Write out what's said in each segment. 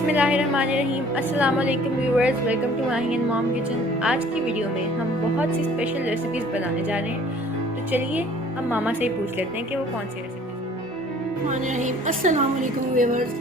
बिस्मिल्लाहिर्रहमानिर्रहीम। अस्सलाम वालेकुम viewers, welcome to Mahi and mom kitchen. आज की वीडियो में हम बहुत सी स्पेशल रेसिपीज़ बनाने जा रहे हैं, तो चलिए हम मामा से ही पूछ लेते हैं कि वो कौन सी रेसिपीज़। अस्सलाम वालेकुम व्यूअर्स,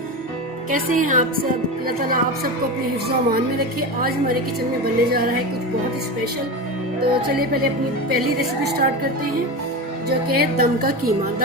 कैसे हैं आप सब? अल्लाह ताला आप सबको अपने हिफ्ज़ व अमान में रखिए। आज हमारे किचन में बनने जा रहा है कुछ बहुत ही स्पेशल। तो चलिए पहले अपनी पहली रेसिपी स्टार्ट करते हैं, जो कि है दम का कीमा।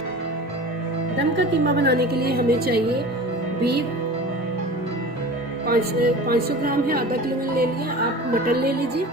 दम का कीमा बनाने के लिए हमें चाहिए बीफ 500 ग्राम है, आधा किलो में ले लिया। आप मटन ले लीजिए।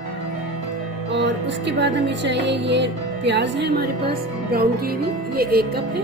और उसके बाद हमें चाहिए ये प्याज है हमारे पास ब्राउन की हुई, ये 1 कप है।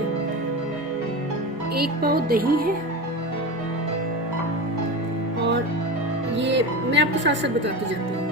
1 पाव दही है। और ये मैं आपको साथ साथ बताती जाती हूँ।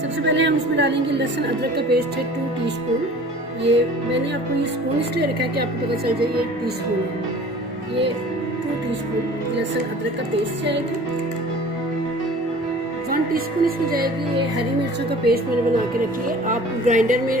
सबसे पहले हम इसमें डालेंगे लहसुन अदरक का पेस्ट है 2 टीस्पून। ये मैंने आपको ये स्पून इसलिए रखा है कि आपको पता चल जाए ये टीस्पून है। ये 2 टीस्पून लहसुन अदरक का पेस्ट जाएगा। 1 टीस्पून इसमें जाएगी ये हरी मिर्चों का पेस्ट मैंने बना के रखी है। आप ग्राइंडर में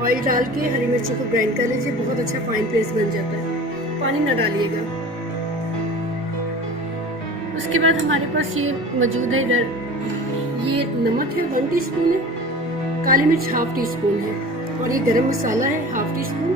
ऑयल डाल के हरी मिर्चों को ग्राइंड कर लीजिए, बहुत अच्छा फाइन पेस्ट बन जाता है। पानी ना डालिएगा। उसके बाद हमारे पास ये मौजूद है इधर, ये नमक है 1 टीस्पून है, काली मिर्च 1/2 टीस्पून है, और ये गरम मसाला है 1/2 टीस्पून।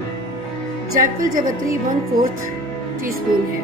जायफल जावित्री 1/4 टीस्पून है।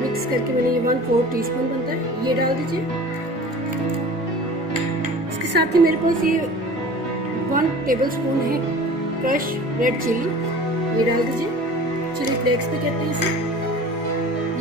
मिक्स करके मैंने ये 1/4 टीस्पून बनता है, ये डाल दीजिए। इसके साथ ही मेरे पास ये 1 टेबलस्पून है क्रश रेड चिली, ये डाल दीजिए। चिली फ्लेक्स भी कहते हैं इसे।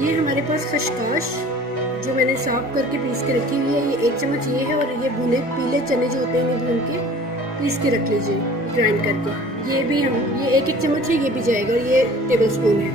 ये हमारे पास खशकाश जो मैंने साफ करके पीस के रखी हुई है, ये 1 चम्मच ये है। और ये भुने पीले चने जो होते हैं भून के पीस के रख लीजिए ग्राइंड करके। ये भी हम ये 1 चम्मच है, ये भी जाएगा, ये टेबलस्पून है।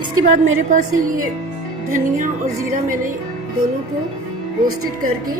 इसके बाद मेरे पास है ये धनिया और जीरा, मैंने दोनों को रोस्टेड करके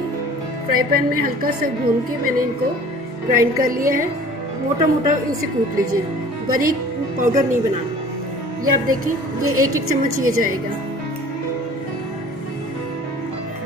फ्राई पैन में हल्का सा भून के मैंने इनको ग्राइंड कर लिया है। मोटा मोटा इसे कूट लीजिए, बारीक पाउडर नहीं बनाना। ये आप देखिए, ये 1 चम्मच ये जाएगा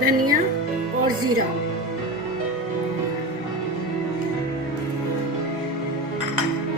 धनिया और जीरा।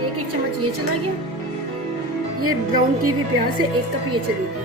एक चम्मच ये चला गया। ये ब्राउन की हुई प्याज है 1 कप, ये चलेगी।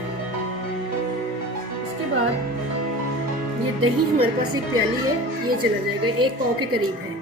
इसके बाद ये दही हमारे पास 1 प्याली है, ये चला जाएगा, 1 पाव के करीब है।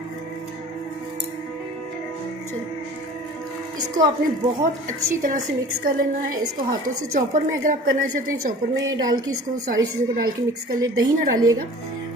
इसको आपने बहुत अच्छी तरह से मिक्स कर लेना है। इसको हाथों से, चॉपर में अगर आप करना चाहते हैं चॉपर में डाल के इसको सारी चीज़ों को डाल के मिक्स कर ले। दही ना डालिएगा,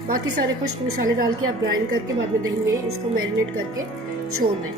बाकी सारे खुश्क मसाले डाल के आप ग्राइंड करके बाद में दही में इसको मैरिनेट करके छोड़ दें।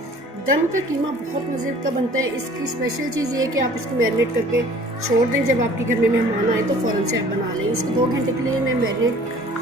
दम का कीमा बहुत मज़े का बनता है। इसकी स्पेशल चीज़ ये है कि आप इसको मैरिनेट करके छोड़ दें। जब आपके घर में मेहमान आए तो फ़ौरन से आप बना लें। इसको 2 घंटे के लिए मैं मैरिनेट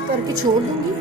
करके छोड़ दूँगी।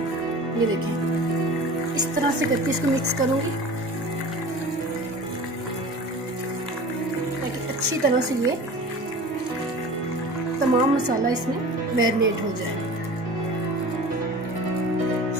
ये देखें, इस तरह से करके इसको मिक्स करूँगी ताकि अच्छी तरह से ये तमाम मसाला इसमें मैरिनेट हो जाए।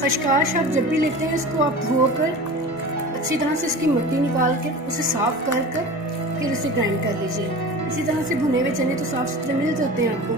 खशकाश आप जब भी लेते हैं इसको आप धोकर अच्छी तरह से इसकी मट्टी निकाल के उसे साफ कर कर फिर उसे ग्राइंड कर लीजिए। इसी तरह से भुने हुए चने तो साफ सुथरे मिल जाते हैं आपको।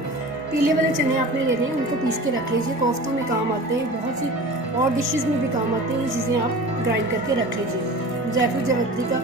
पीले वाले चने आपने लेने हैं, उनको पीस के रख लीजिए। कोफ्तों में काम आते हैं, बहुत सी और डिशेस में भी काम आते हैं। ये चीज़ें आप ग्राइंड करके रख लीजिए। जायफल जावित्री का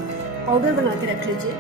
पाउडर बना के रख लीजिए।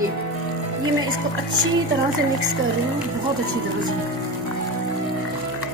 ये मैं इसको अच्छी तरह से मिक्स कर रही हूँ, बहुत अच्छी तरह से।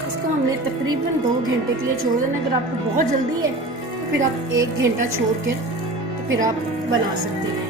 इसको हमने तकरीबन 2 घंटे के लिए छोड़ देना। अगर आपको बहुत जल्दी है तो फिर आप 1 घंटा छोड़ के तो फिर आप बना सकते हैं।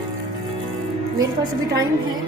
मेरे पास अभी टाइम है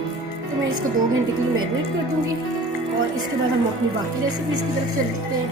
तो मैं इसको 2 घंटे के लिए मैरिनेट कर दूंगी। और इसके बाद हम अपनी बाकी रेसिपीज़ की तरफ चलते हैं।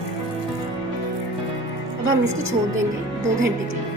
अब हम इसको छोड़ देंगे 2 घंटे के लिए।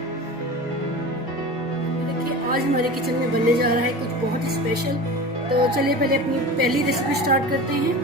देखिए, आज हमारे किचन में बनने जा रहा है कुछ बहुत ही स्पेशल। तो चलिए पहले अपनी पहली रेसिपी स्टार्ट करते हैं,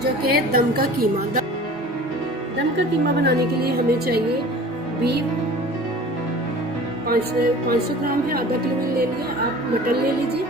जो कि है दम का कीमा। दम का कीमा बनाने के लिए हमें चाहिए बीफ 500 ग्राम है, आधा किलो में ले लिया। आप मटन ले लीजिए।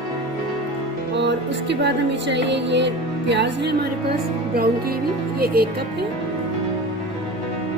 और उसके बाद हमें चाहिए ये प्याज है हमारे पास ब्राउन की हुई, ये 1 कप है।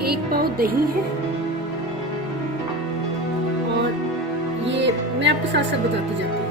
1 पाव दही है। और ये मैं आपको साथ साथ बताती जाती हूँ।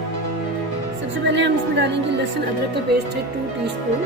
सबसे पहले हम इसमें डालेंगे लहसुन अदरक का पेस्ट है 2 टीस्पून।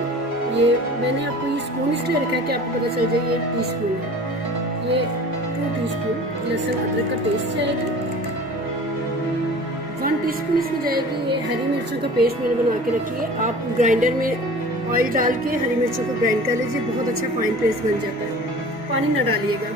ये मैंने आपको ये स्पून इसलिए रखा है कि आपको पता चल जाए ये टीस्पून है। ये 2 टीस्पून लहसुन अदरक का पेस्ट जाएगा। 1 टीस्पून टीस्पून इसमें जाएगी ये हरी मिर्चों का पेस्ट मैंने बना के रखी है। आप ग्राइंडर में ऑयल डाल के हरी मिर्चों को ग्राइंड कर लीजिए, बहुत अच्छा फाइन पेस्ट बन जाता है। पानी ना डालिएगा।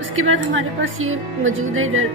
उसके बाद हमारे पास ये मौजूद है इधर,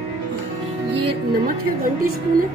ये नमक है 1 टीस्पून है,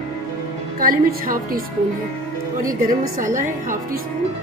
काली मिर्च 1/2 टीस्पून है, और ये गरम मसाला है 1/2 टीस्पून,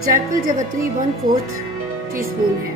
जायफल जावित्री 1/4 टीस्पून है।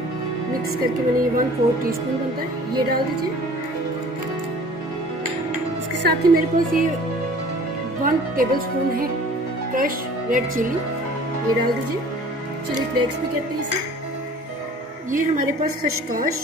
मिक्स करके मैंने ये 1/4 टीस्पून बनता है, ये डाल दीजिए। इसके साथ ही मेरे पास ये 1 टेबलस्पून है क्रश रेड चिली, ये डाल दीजिए। चिली फ्लेक्स भी कहते हैं इसे। ये हमारे पास खसखस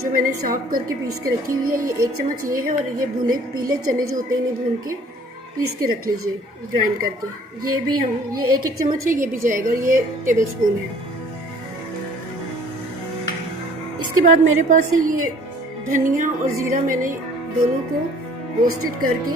जो मैंने साफ करके पीस के रखी हुई है, ये 1 चम्मच ये है, और ये भुने पीले चने जो होते हैं इन्हें भून के पीस के रख लीजिए ग्राइंड करके। ये भी हम ये 1-1 चम्मच है, ये भी जाएगा, ये टेबलस्पून है। इसके बाद मेरे पास है ये धनिया और ज़ीरा, मैंने दोनों को रोस्टेड करके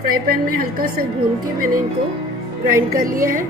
फ्राई पैन में हल्का सा भून के मैंने इनको ग्राइंड कर लिया है।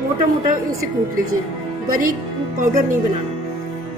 मोटा मोटा इसे कूट लीजिए, बारीक पाउडर नहीं बनाना।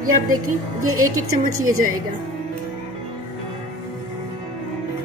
ये आप देखें, ये 1-1 चम्मच ये जाएगा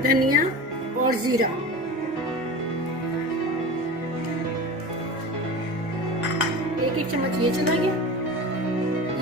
धनिया और ज़ीरा। एक चम्मच ये चला गया।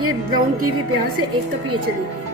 ये ब्राउन की हुई प्याज है, 1 कप ये चली गई।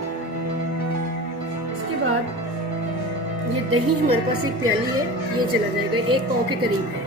इसके बाद ये दही हमारे पास 1 प्याली है, ये चला जाएगा, 1 पाव के करीब है।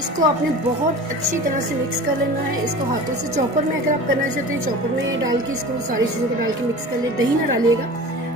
इसको आपने बहुत अच्छी तरह से मिक्स कर लेना है। इसको हाथों से, चॉपर में अगर आप करना चाहते हैं चॉपर में डाल के इसको सारी चीज़ों को डाल के मिक्स कर ले। दही ना डालिएगा,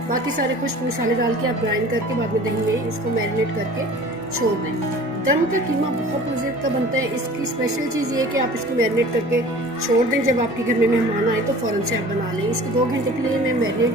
बाकी सारे खुश्क मसाले डाल के आप ग्राइंड करके बाद में दही में इसको मैरिनेट करके छोड़ दें। दम का कीमा बहुत मज़े का बनता है। इसकी स्पेशल चीज़ ये है कि आप इसको मैरिनेट करके छोड़ दें। जब आपके घर में मेहमान आए तो फ़ौरन से आप बना लें। इसको 2 घंटे के लिए मैं मैरिनेट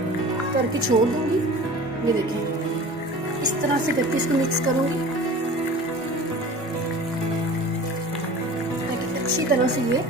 करके छोड़ दूँगी। ये देखें, इस तरह से करके इसको मिक्स करूँगी ताकि अच्छी तरह से ये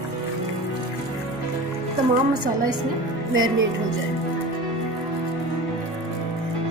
तमाम मसाला इसमें मैरिनेट हो जाए।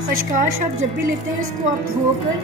खसखस आप जब भी लेते हैं इसको आप धोकर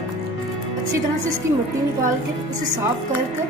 अच्छी तरह से इसकी मिट्टी निकाल के उसे साफ कर कर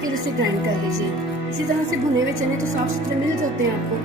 फिर उसे ग्राइंड कर लीजिए। इसी तरह से भुने हुए चने तो साफ सुथरे मिल जाते हैं आपको।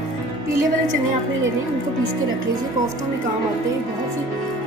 पीले वाले चने आपने लेने हैं, उनको पीस के रख लीजिए। कोफ्तों में काम आते हैं, बहुत सी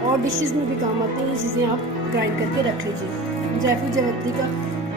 और डिशेस में भी काम आते हैं। ये चीज़ें आप ग्राइंड करके रख लीजिए। जायफल जावित्री का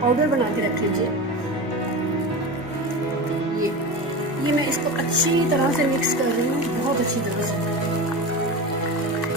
पाउडर बना के रख लीजिए। ये मैं इसको अच्छी तरह से मिक्स कर रही हूँ, बहुत अच्छी तरह से।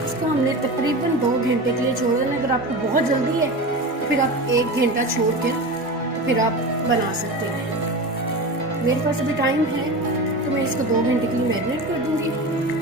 इसको हमने तकरीबन 2 घंटे के लिए छोड़ देना। अगर आपको बहुत जल्दी है तो फिर आप 1 घंटा छोड़ के तो फिर आप बना सकते हैं। मेरे पास अभी टाइम है तो मैं इसको 2 घंटे के लिए मैरिनेट कर दूंगी,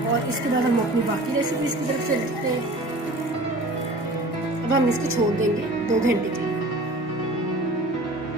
और इसके बाद हम अपनी बाकी रेसिपीज की तरफ चलते हैं। अब हम इसको छोड़ देंगे 2 घंटे के लिए।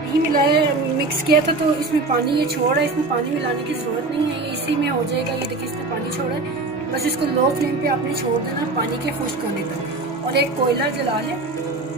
नहीं मिलाया, मिक्स किया था तो इसमें पानी ये छोड़ है। इसमें पानी मिलाने की ज़रूरत नहीं है, ये इसी में हो जाएगा। ये देखिए, इसमें पानी छोड़ा है। बस इसको लो फ्लेम पे आपने छोड़ देना पानी के खुश्क होने तक, और एक कोयला जला लें,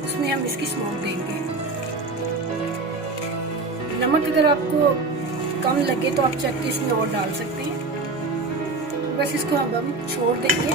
उसमें हम इसकी स्मोक देंगे। नमक अगर आपको कम लगे तो आप चख के इसमें और डाल सकते हैं। बस इसको अब हम छोड़ देंगे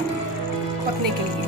पकने के लिए।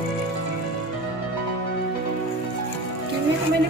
कीमे को मैंने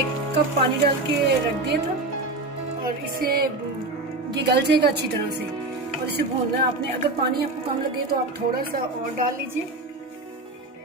1 कप पानी डाल के रख दिया था, और इसे ये गल जाएगा अच्छी तरह से, और इसे भूनना है आपने। अगर पानी आपको कम लगे तो आप थोड़ा सा और डाल लीजिए,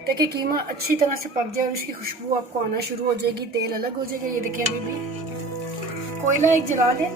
ताकि कीमा अच्छी तरह से पक जाए और इसकी खुशबू आपको आना शुरू हो जाएगी, तेल अलग हो जाएगा। ये देखिए, अभी भी कोयला एक जला लें,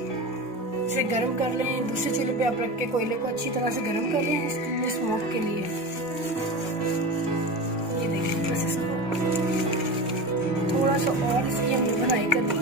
इसे गर्म कर लें। दूसरे चूल्हे पे आप रख के कोयले को अच्छी तरह से गर्म कर लें इसके लिए, स्मोक के लिए। ये देखिए, बस इसको थोड़ा सा और इसकी हम फ्राई कर दें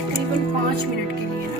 तकरीबन 5 मिनट के लिए ना।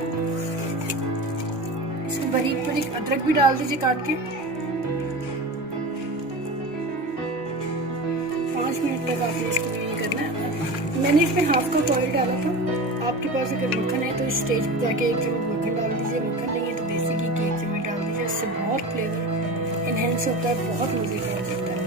इसमें बारीक बारीक अदरक भी डाल दीजिए काट के। 5 मिनट तक आपने इसको ये करना है। मैंने इसमें 1/2 कप ऑयल डाला था। आपके पास अगर मक्खन है तो इस स्टेज पर जाके 1 चम्मच मक्खन डाल दीजिए। मक्खन नहीं है तो देसी घी की 1 चम्मच डाल दीजिए। इससे बहुत फ्लेवर इनहेंस होता है, बहुत मज़े का हो जाता है।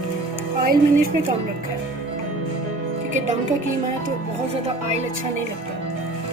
ऑयल मैंने इसमें कम रखा है क्योंकि दम का कीमा है तो बहुत ज़्यादा ऑयल अच्छा नहीं लगता,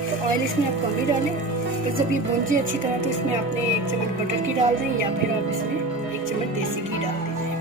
तो ऑयल इसमें आप कम ही डालें। फिर जब ये भून जाए अच्छी तरह तो इसमें आपने 1 चम्मच बटर की डाल दें, या फिर आप इसमें 1 चम्मच देसी घी डाल दीजिए।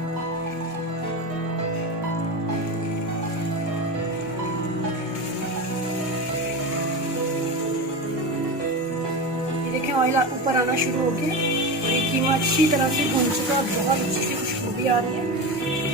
ये देखें, ऑयल ऊपर आना शुरू हो गया। ये कीमा अच्छी तरह से भून चुका, बहुत अच्छी सी खुशबू भी आ रही है।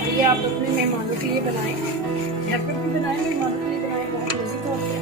और ये आप अपने मेहमानों के लिए बनाएं, घर पर भी बनाएं, मेहमानों के लिए बनाएं, बहुत मज़े का होता है।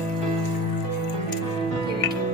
ये देखिए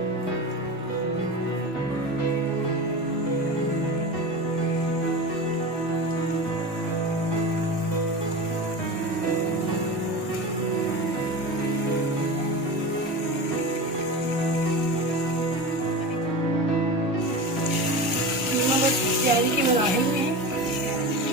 कीमा बस तैयारी के मराहल में है।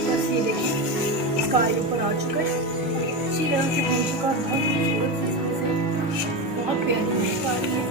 बस ये देखिए इसका ऑयल ऊपर आ चुका है, अच्छी तरह से भून चुका, बहुत खूबसूरत से इसमें से बहुत प्यारी खुशबू आ रही है।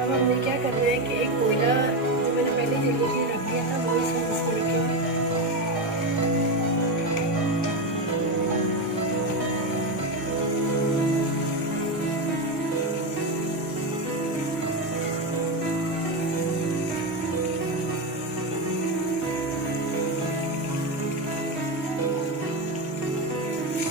अब हमने क्या करना है कि एक कोयला जो मैंने पहले जलने के लिए रख दिया था वो इसमें इसको रखेंगे।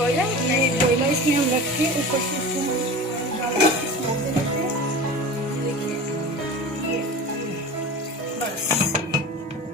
कोयला इसमें हम रख के ऊपर से इसको डाल के स्मोक दे देते हैं। देखिए ये बस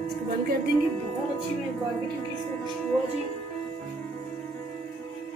इसको बंद कर देंगे। बहुत अच्छी बारबेक्यू की इसमें खुशबू आ जाएगी।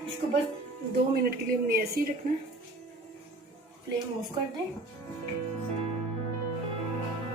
इसको बस 2 मिनट के लिए हमने ऐसे ही रखना है। फ्लेम ऑफ कर दें।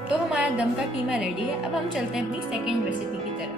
तो हमारा दम का कीमा रेडी है। अब हम चलते हैं अपनी सेकेंड रेसिपी की तरफ।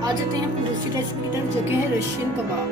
आ जाते हैं अपनी दूसरी रेसिपी की तरफ, जो कि है रशियन कबाब।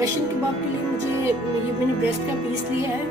रशियन कबाब के लिए मुझे ये मैंने ब्रेस्ट का पीस लिया है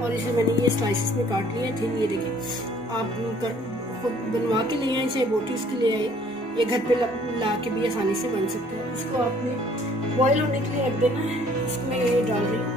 और इसे मैंने ये स्लाइसेस में काट लिया है। ठीक, ये देखिए आप खुद बनवा के ले आए, चाहे बोटी उसके ले आए, ये घर पे ला के भी आसानी से बन सकता है। इसको आपने बॉयल होने के लिए रख देना है। इसमें ये डाल रही हूँ,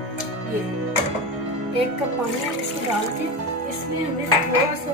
ये 1 कप पानी है, इसको डाल के इसमें हमें थोड़ा सा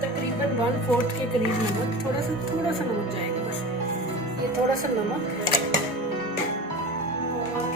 तकरीबन 1/4 के करीब नमक, थोड़ा सा नमक जाएगा बस। ये थोड़ा सा नमक और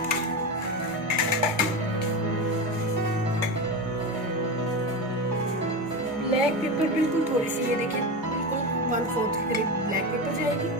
ब्लैक पेपर, बिल्कुल थोड़ी सी, ये देखिए बिल्कुल 1/4 के करीब ब्लैक पेपर जाएगी।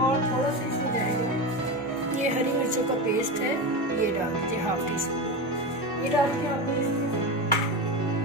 और थोड़ा सा इसमें जाएगा ये हरी मिर्चों का पेस्ट है, ये डाल दीजिए 1/2 टीस्पून। ये डाल के आपको इसको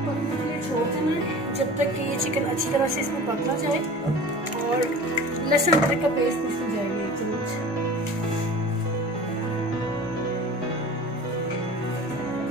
पकने के लिए छोड़ देना है जब तक कि ये चिकन अच्छी तरह से इसमें पक ना जाए। और लहसुन अदरक का पेस्ट इसमें जाएगा 1 चम्मच।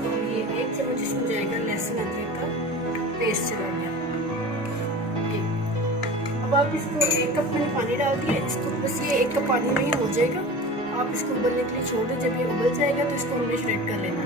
और ये 1 चम्मच इसमें जाएगा लहसुन अदरक का पेस्ट चला गया। अब आप इसको 1 कप मैंने पानी डाल दिया, इसको बस ये 1 कप पानी में ही हो जाएगा। आप इसको उबलने के लिए छोड़ दें, जब ये उबल जाएगा तो इसको हमने श्रेड कर लेना।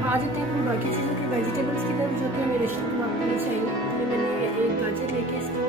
आ जाते हैं अपनी बाकी चीज़ों की वेजिटेबल्स की तरफ, जो कि हमें रेशनल कबाब के लिए चाहिए। तो मैंने 1 गाजर लेके इसको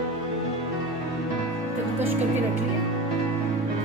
कद्दूकश करके रख लिया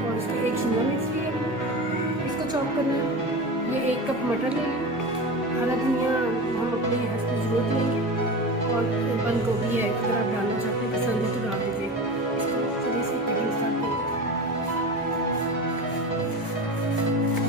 और इसको 1 शिमला मिर्च लिया, इसको चॉप करना है। ये 1 कप मटर ले लिया, हरा धनिया हम अपने हस्बैंड ज़रूरत लेंगे, और बंद गोभी है, अगर आप डालना चाहते हैं पसंद है तो डाल दीजिए। इसको थोड़ी सी कटिंग स्टार्ट करें।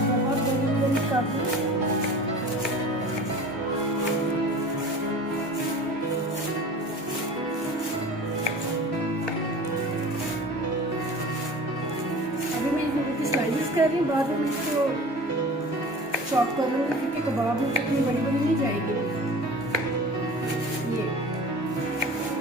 बहुत बड़ी काफ़ी स्लाइसेस कर रही हूँ, बाद में इसको चॉप कर लूँगी क्योंकि कबाब में इतनी बड़ी नहीं जाएगी। ये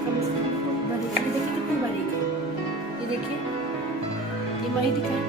हम इसको बारीक, ये देखिए कितनी बारीक है, ये देखिए ये माही दिखाए।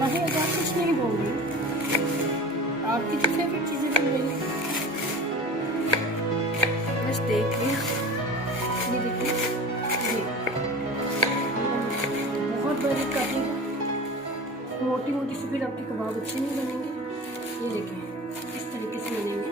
माही आज आप कुछ नहीं बोल रही, आपकी जो फेवरेट चीज़ें चल रही हैं, बस देख लिया। ये देखिए ये बारीक काटी, मोटी मोटी से फिर आपके कबाब अच्छे नहीं बनेंगे। ये देखिए इस तरीके से बनेंगे।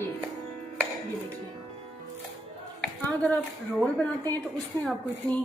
ये देखिए। हाँ, अगर आप रोल बनाते हैं तो उसमें आपको इतनी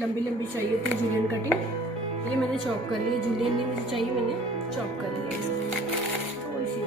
लंबी लंबी चाहिए होती है जूलियन कटिंग। ये मैंने चॉप कर लिया, जूलियन नहीं मुझे चाहिए, मैंने चॉप कर लिया इसको थोड़ी सी।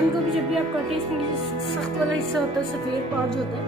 बंद गोभी जब भी आप काटें, इसमें जो सख्त वाला हिस्सा होता है, सफ़ेद पार्ट जो होता है,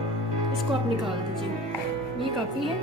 इसको आप निकाल दीजिए। ये काफ़ी है।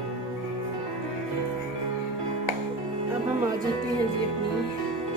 अब हम आ जाते हैं जी अपनी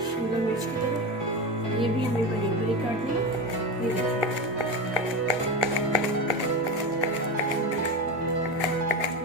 शिमला मिर्च की तरफ। ये भी हमें बड़ी बड़ी काटनी है। ये देखिए,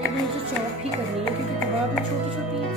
ये भी मुझे चॉप ही करनी है क्योंकि कबाब में छोटी छोटी है।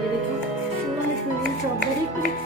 ये देखिए, शिमला मिर्च में चॉप बारीक बारीक।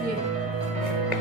ये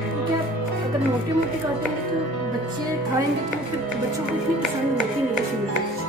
क्योंकि आप अगर मोटे मोटे काटेंगे तो बच्चे खाएंगे तो फिर बच्चों को इतनी पसंद होती नहीं है शिमला मिर्च।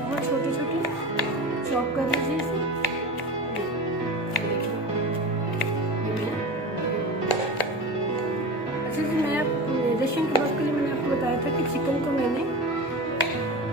बहुत छोटे छोटे चॉप कर लीजिए इसे। अच्छा जी, मैं रशियन कबाब के लिए मैंने आपको बताया था कि चिकन को मैंने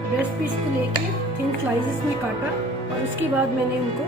ब्रेस्ट पीस को लेके थिन स्लाइसेस में काटा और उसके बाद मैंने उनको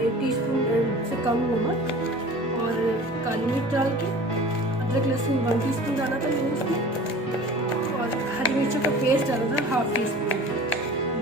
एक टीस्पून से कम नमक और काली मिर्च डाल के, अदरक लहसुन 1 टीस्पून डाला था मैंने उसमें, और हरी मिर्चों का पेस्ट डाला था 1/2 टीस्पून।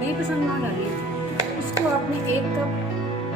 बेपसंद ना डालिए। उसको आपने 1 कप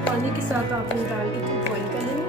पानी के साथ आपने डाल के तो बॉईल कर लेंगे।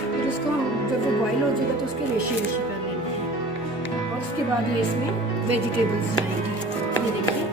फिर उसको हम जब वो बॉईल हो जाएगा तो उसके रेशे कर लेंगे और उसके बाद ये इसमें वेजिटेबल्स जाएंगी। ये देखिए,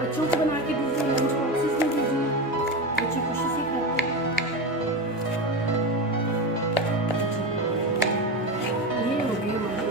बच्चों को बना के दीजिए, लंच बॉक्सेस में दीजिए, बच्चे खुशी से खाते हैं। ये हो गई हमारी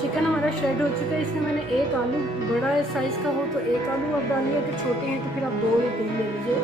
चिकन हमारा श्रेड हो चुका है। इसमें मैंने 1 आलू, बड़ा साइज़ का हो तो 1 आलू आप डालिए, अगर छोटे हैं तो फिर आप 2 या 3 ले लीजिए,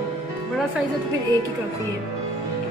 बड़ा साइज़ है तो फिर 1 ही काफ़ी है।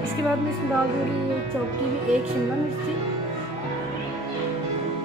इसके बाद मैं इसमें डाल दूँगी ये चॉप की हुई 1 शिमला मिर्च थी।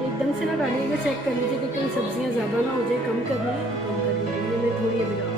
एकदम से ना डालिएगा, चेक कर लीजिए कि कहीं सब्जियां ज़्यादा ना हो जाए, कम करना है तो कम कर लीजिए। ये मैं थोड़ी अभी डाल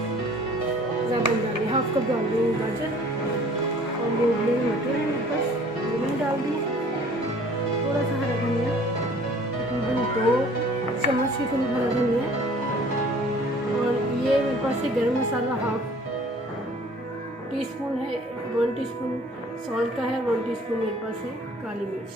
ज़्यादा डाली, 1/2 कप डाल दूँगी गाजर और ये उबले हुए मटर हैं मेरे पास, वो मैंने डाल दी। थोड़ा सा हरा धनिया, तकरीबन 2 चम्मच के करीब हरा धनिया, और ये मेरे पास है गरम मसाला 1/2 टीस्पून है, 1 टीस्पून सॉल्ट का है, 1 टीस्पून मेरे पास है काली मिर्च।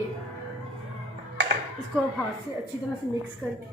ये इसको आप हाथ से अच्छी तरह से मिक्स करके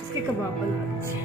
इसके कबाब बना लीजिए।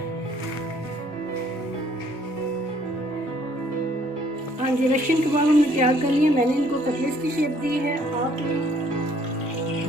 हाँ जी, रशियन कबाब हमने तैयार कर लिए। मैंने इनको कटलेट्स की शेप दी है, आप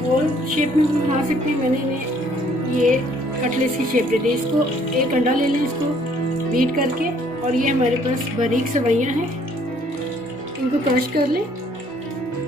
गोल शेप में भी बना सकते हैं। मैंने इन्हें ये कटलेट्स की शेप दे दी। इसको 1 अंडा ले लें, इसको बीट करके, और ये हमारे पास बारीक सवैयाँ हैं, इनको क्रश कर लें,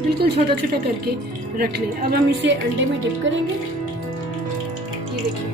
बिल्कुल छोटा छोटा करके रख लें। अब हम इसे अंडे में डिप करेंगे। ये देखिए,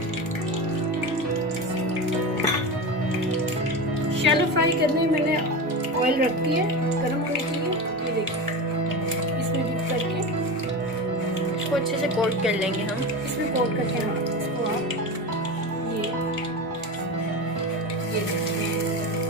शैलो फ्राई करने में मैंने ऑयल रख दिया है गर्म होने के लिए। ये देखिए, इसमें डिप करके इसको अच्छे से कोट कर लेंगे हम। इसमें कोट करके हम इसको आप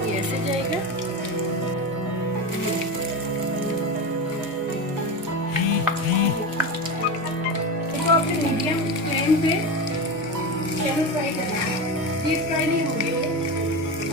ये ऐसे जाएगा। मीडियम फ्लेम पे शैलो फ्राई करना है, डीप फ्राई नहीं होगी वो,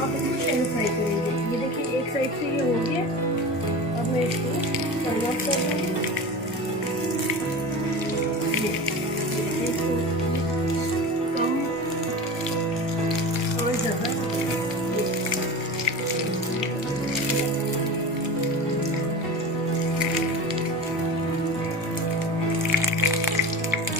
आप इसको शैलो फ्राई करेंगे। ये देखिए, एक साइड से ये हो गया। अब मैं इसको टर्न ऑफ कर दूँगी। इसको कम और ज़्यादा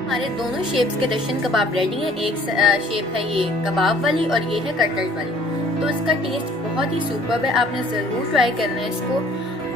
हमारे दोनों शेप्स के रशियन कबाब रेडी है। एक शेप है ये कबाब वाली और ये है कटलेट वाली। तो इसका टेस्ट बहुत ही सुपर्ब है, आपने ज़रूर ट्राई करना है इसको।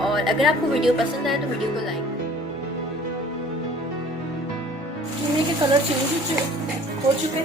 और अगर आपको वीडियो पसंद आए तो वीडियो को लाइक करें। कीमे के कलर चेंज हो चुके।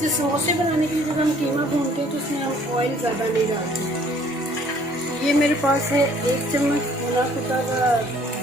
जिस समोसे बनाने के लिए जब हम कीमा भूनते हैं तो उसमें हम ऑयल ज़्यादा नहीं डालते। ये मेरे पास है 1 चम्मच भुना कुटा हुआ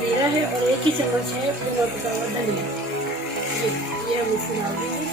जीरा है और 1 ही चम्मच है भुना कुटा हुआ धनिया। ये हम इसमें डाल देंगे।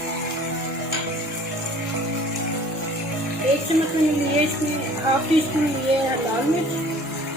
1 चम्मच मैंने लिए, इसमें 1/2 टीस्पून लिए है लाल मिर्च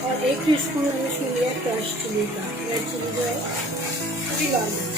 और 1 टीस्पून मैंने इसमें लिया है क्रश चिली का, रेड चिली जो है पूरी लाल मिर्च।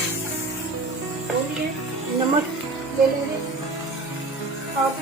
और ये नमक ले लेंगे। आप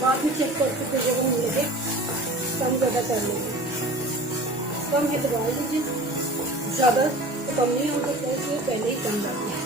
बाद में चेक करके फिर जब हम लगे कम ज़्यादा कर लेंगे। कम है तो डाल दीजिए, ज़्यादा तो कम नहीं हो सकता, इसलिए पहले ही कम डालिए।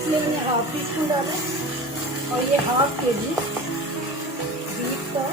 इसलिए मैंने हाफ टी स्पून डाला और ये हाफ kg बीफ का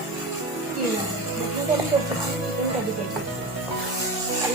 कीमा है। मटन का भी कर सकते हैं, चिकन का भी कर सकते हैं,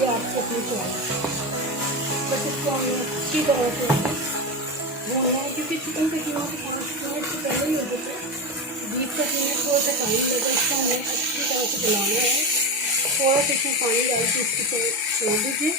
ये आपकी अपनी चॉइस। बस इसको हमें अच्छी तरह से भूनना है, क्योंकि चिकन का कीमा को 5 मिनट से पहले ही हो जाता है। बीफ का कीमा थोड़ा सा टाइम लगेगा, इसको हमें अच्छी तरह से बनाना है। थोड़ा सा इसमें पानी डाल के इसकी छोड़ दीजिए।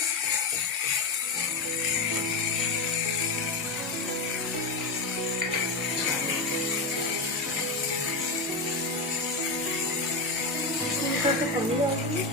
थोड़ा सा पानी डाल दीजिए,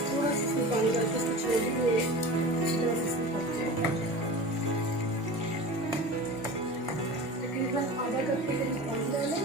थोड़ा सा इसमें पानी डाल के इसको छोड़ दीजिए। अच्छी तरह से इसमें पक जाए। तकरीबन आधा कप के करीब पानी डालें।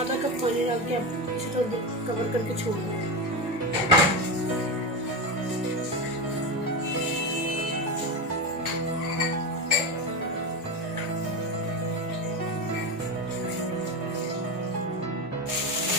आधा कप पानी डाल के आप इसी तरह कवर करके छोड़ दें।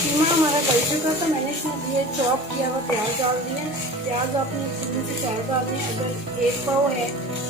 कीमा हमारा गल चुका था। मैंने इसमें ये चॉप किया हुआ प्याज डाल दिया। प्याज आपने 3 से 4 डालने हैं। अगर 1 पाव है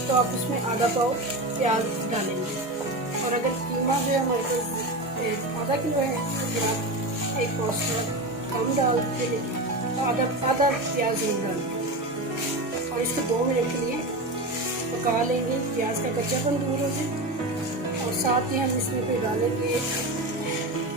तो आप उसमें आधा पाव प्याज डालेंगे, और अगर कीमा जो है हमारे पास आधा किलो है तो फिर आप 1 पाव से कम डाल के आधा प्याज नहीं डालेंगे। और इसको 2 मिनट के लिए पका लेंगे, प्याज का कच्चापन दूर हो जाए। और साथ ही हम इसमें फिर डालेंगे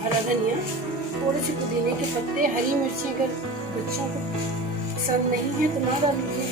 हरा धनिया, थोड़े से पुदीने के पत्ते, हरी मिर्ची। अगर बच्चों को पसंद नहीं है तो ना डालिए,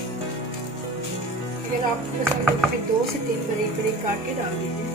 अगर आपको पसंद है तो फिर 2 से 3 बारीक बारीक काट के डाल दीजिए।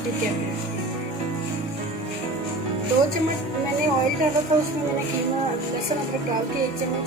ठीक है, 2 चम्मच मैंने ऑयल डाला था, उसमें मैंने कीमा लहसुन अदरक डाल के 1 चम्मच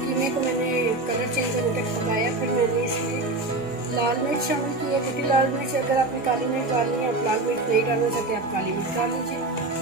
कीमे को मैंने कलर चेंज होने तक पकाया। फिर मैंने इसमें लाल मिर्च शामिल की है, कुटी लाल मिर्च। अगर आपने काली मिर्च डालनी है, आप लाल मिर्च नहीं डालना चाहते, आप काली मिर्च डाल लीजिए।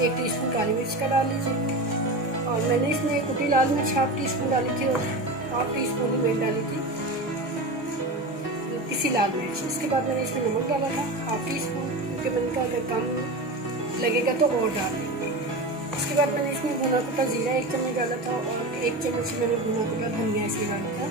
1 टीस्पून काली मिर्च का डाल लीजिए। और मैंने इसमें कुटी लाल मिर्च हाफ टीस्पून डाली थी और हाफ टीस्पून की मिर्च डाली थी, पिसी लाल मिर्च। इसके बाद मैंने इसमें नमक डाला था हाफ टीस्पून, क्योंकि मैंने कहा अगर कम लगेगा तो और डाल देंगे। इसके बाद मैंने इसमें भुना कुटा जीरा 1 चम्मच डाला था और 1 चम्मच मैंने भुना कुटा धनिया इसमें डाला था।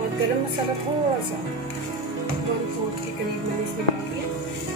और गरम मसाला थोड़ा सा 1/4 के करीब मैंने इसमें डाल दिया।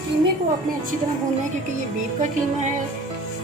कीमे को आपने अच्छी तरह भूनना है, क्योंकि ये बीफ का कीमा है।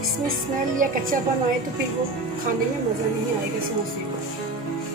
इसमें स्मेल या कच्चापन आए तो फिर वो खाने में मज़ा नहीं आएगा समोसे को,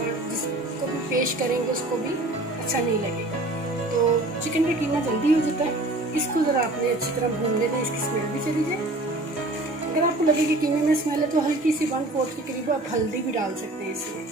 और जिसको भी पेश करेंगे उसको भी अच्छा नहीं लगेगा। तो चिकन का कीमा जल्दी हो जाता है। इसको ज़रा आपने अच्छी तरह भून लेना है, इसकी स्मेल भी चली जाए। अगर आपको लगे कि कीमे में स्मेल है तो हल्की सी 1/4 के करीब आप हल्दी भी डाल सकते हैं इसमें।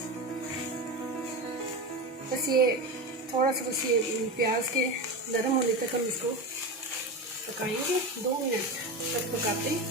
बस ये थोड़ा सा बस ये प्याज के नरम होने तक हम इसको पकाएंगे। 2 मिनट तक पकाते हैं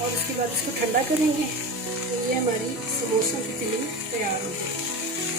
और उसके बाद इसको ठंडा करेंगे। तो ये हमारी समोसों की फिलिंग तैयार हो जाएगी।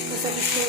तो सब इसको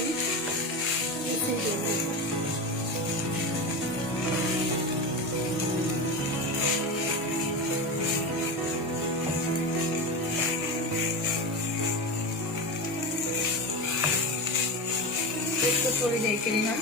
इसको थोड़ी देर के लिए हम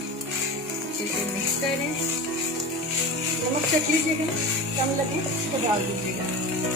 अच्छे से मिक्स करें। नमक चख लीजिएगा, कम लगे तो डाल दीजिएगा।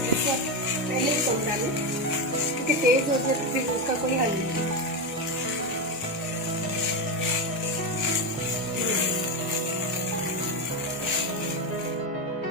ऐसे आप पहले ही कम डालें, क्योंकि तेज़ हो जाए तो फिर उसका कोई हल नहीं है।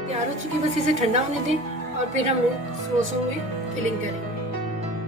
तैयार हो चुकी, बस इसे ठंडा होने दें और फिर हम समोसों में फिलिंग करेंगे।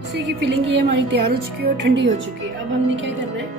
इसी की फिलिंग ये हमारी तैयार हो चुकी है और ठंडी हो चुकी है। अब हमने क्या करना है,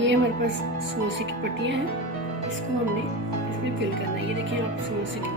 ये हमारे पास समोसे की पट्टियाँ हैं, इसको हमने इसमें फिल करना है। ये देखिए आप समोसे की,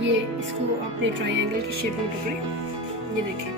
ये इसको अपने ट्रायंगल की शेप में पकड़े। ये देखें,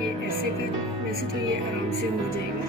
ये ऐसे कर, वैसे तो ये आराम से हो जाएगा।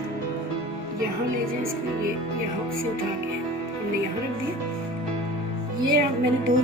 यहाँ ले जाए इसको, ये यहाँ से उठा के हमने यहाँ रख दिया। ये मैंने 2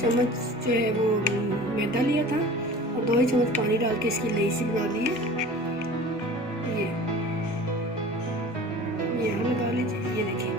चम्मच जो है वो मैदा लिया था और 2 ही चम्मच पानी डाल के इसकी लेई सी बना ली है। ये यहाँ लगा लीजिए, ये देखिए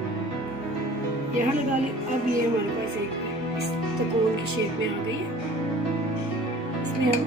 यहाँ लगा ली। अब ये हमारे पास एक इस त्रिकोण की शेप में आ गई है। इसमें हम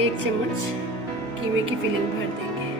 1 चम्मच कीमे की फिलिंग भर देंगे,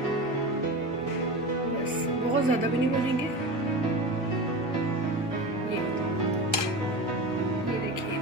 बस बहुत ज़्यादा भी नहीं भरेंगे। ये देखिए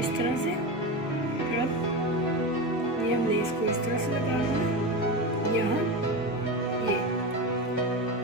इस तरह से। अब ये हमने इसको इस तरह से लगा लेना यहाँ।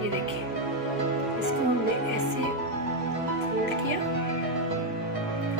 ये देखिए इसको हमने ऐसे फोल्ड किया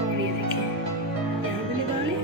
और ये देखिए यहाँ भी लगा लें।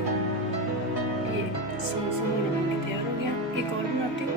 ये समोसा मेरा बन के तैयार हो गया। एक और बनाती हूँ।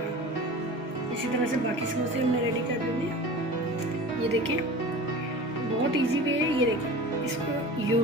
इसी तरह से बाकी समोसे हमने रेडी कर लूँगी। ये देखिए बहुत इजी वे है। ये देखिए इसको यू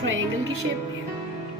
ट्रायंगल की शेप में,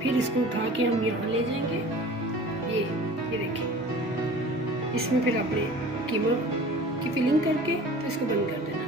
फिर इसको उठा के हम यहाँ ले जाएंगे। ये देखिए इसमें फिर अपने कीमा की फिलिंग करके तो इसको बंद कर देना।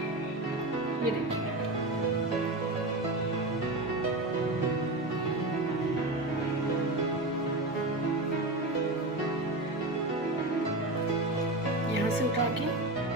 ये देखिए यहाँ से उठा के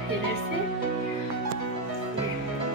फिर ऐसे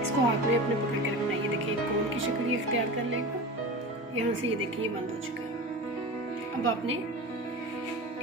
इसको हाथ में अपने पकड़ के रखना। ये देखिए कोन की शक्ल ये इख्तियार कर लेगा। यहाँ से ये देखिए बंद हो चुका है। अब आपने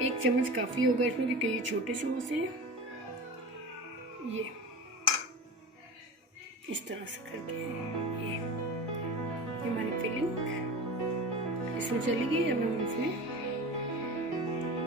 1 चम्मच काफ़ी होगा इसमें, क्योंकि ये छोटे समोसे हैं। ये इस तरह से करके ये हमारी फिलिंग इसमें चली गई। अब हम इसमें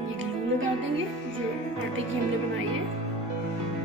ये ग्लू लगा देंगे जो आटे की हमने बनाई है।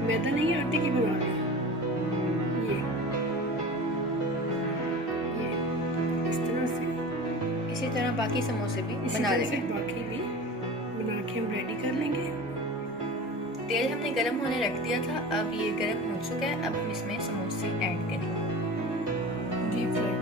मैदा नहीं है, आटे की बना रहे हैं। ये इस तरह से, इसी तरह बाकी समोसे भी बना लेंगे। बाकी भी बना के हम रेडी कर लेंगे। तेल हमने गर्म होने रख दिया था, अब ये गर्म हो चुका है। अब हम इसमें समोसे ऐड करेंगे। डीप फ्राई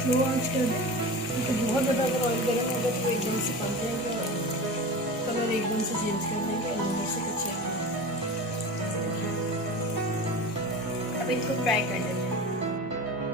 स्लो आंच कर दें, क्योंकि बहुत ज़्यादा अगर ऑयल गर्म होगा तो एकदम से पक जाएगा और कलर एकदम से चेंज कर देंगे, अंदर से कच्चे अब इसको फ्राई कर लेते हैं।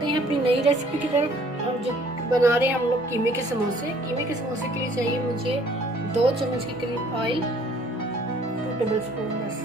तो ये अपनी नई रेसिपी की तरफ हम जो बना रहे हैं हम लोग कीमे के समोसे। कीमे के समोसे के लिए चाहिए मुझे 2 चम्मच के करीब ऑयल, 2 टेबल स्पून बस।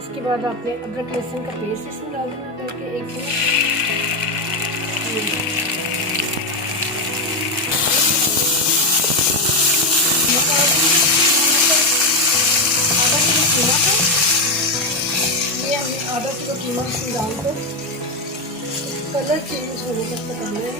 इसके बाद आपने अदरक लहसुन का पेस्ट इसमें डाल देना करके 1 आधा किलो कीमा इसमें डालकर कलर चेंज होने तक पकाना है।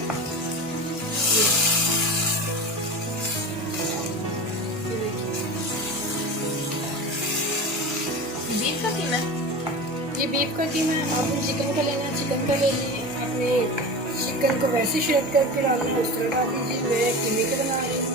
बीफ का कीमा, ये बीफ का कीमा है। आपने चिकन का लेना है, चिकन का ले लीजिए। आपने चिकन को वैसे श्रेड करके डालना है, उस तरह डाल दीजिए। मैं कीमे के बना रही हूँ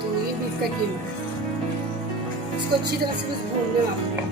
तो ये बीफ का कीमा है। इसको अच्छी तरह से बस भूनना है आपने।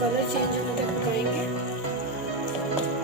कलर चेंज होने तक पकाएंगे,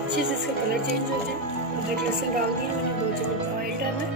अच्छे से इसका कलर चेंज हो जाए। अदरक लहसुन डाल दिए मैंने, 2 चम्मच ऑयल डाला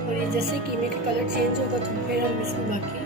और ये जैसे कीमे का कलर चेंज होगा तो फिर हम इसमें बाकी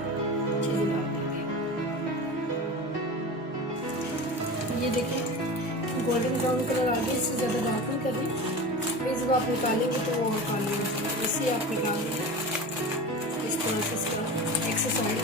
चीज़ें डाल देंगे। ये देखिए गोल्डन ब्राउन कलर आ गया, इससे ज़्यादा डार्क नहीं कर रही। फिर जब आप निकालेंगे तो वो काली हो जाएगी, इससे आप निकाल देंगे। इस तरह से इसका एक्सरसाइज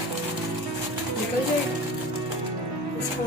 निकल जाएगा। इसको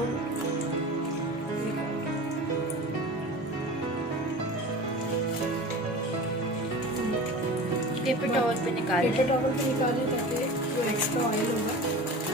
पेपर टॉवल पे निकालें, पेपर टॉवल पे निकालें ताकि जो एक्स्ट्रा ऑयल होगा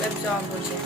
एब्जॉर्ब हो जाए।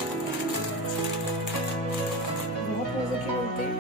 बहुत मज़े की बनते हैं,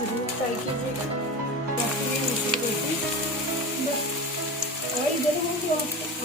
ज़रूर ट्राई कीजिएगा। बस ऑयल गर्म हो तो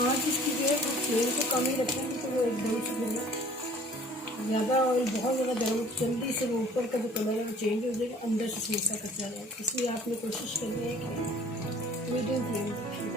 आँच इसकी जो है फ्लेम को कम ही रखेंगे तो वो एकदम से भुना। ज़्यादा ऑयल बहुत ज़्यादा गर्म जल्दी से वो ऊपर का जो कलर है वो चेंज हो जाएगा, अंदर से समोसा कच्चा रहेगा। इसलिए आपने कोशिश करनी है कि मीडियम फ्लेम रखिए।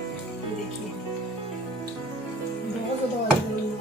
ये देखिए बहुत ज़्यादा ऑयल गर्म ना हो।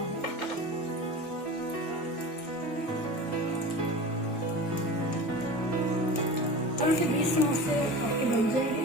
15 से 20 समोसे आपके बन जाएंगे,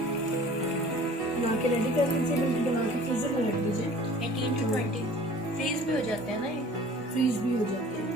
ना के रेडी कर लीजिए, बिल्कुल बना के फ्रीजर में रख दीजिए। 18 to 20 फ्रीज भी हो जाते हैं ना ये? फ्रीज भी हो जाते हैं।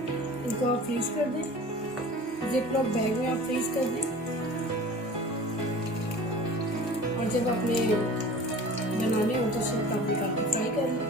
इनको आप फ्रीज कर दें, जिप लॉक बैग में आप फ्रीज कर दें, और जब आपने बनाने हो तो सिर्फ आप निकाल के फ्राई कर लें।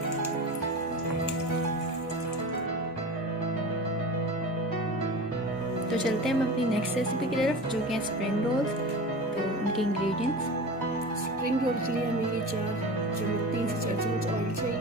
तो चलते हैं हम अपनी नेक्स्ट रेसिपी की तरफ, जो कि है स्प्रिंग रोल्स। तो उनके इंग्रेडिएंट्स, स्प्रिंग रोल के लिए हमें ये 3 से 4 चम्मच ऑयल चाहिए।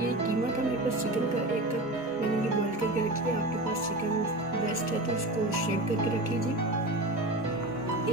ये कीमा था मेरे पास चिकन का 1 कप, मैंने ये बॉईल करके रखी है। आपके पास चिकन बेस्ट है तो इसको शेक करके रख लीजिए।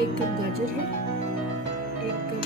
1 कप गाजर है, 1 कप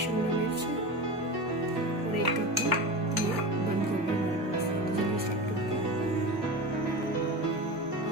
शिमला मिर्च है, और 1 कप बंद गोभी हमारे पास है। तो चलिए स्टार्ट करते हैं।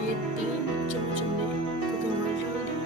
ये 3 चम्मच हमने कुकिंग ऑयल डाल दिया।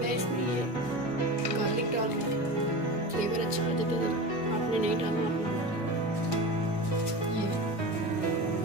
मैं इसमें ये गार्लिक डाल दूँ, फ्लेवर अच्छा आ जाता है। आपने नहीं डालना, आपने ये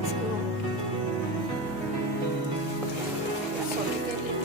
इसको सॉटे कर लें।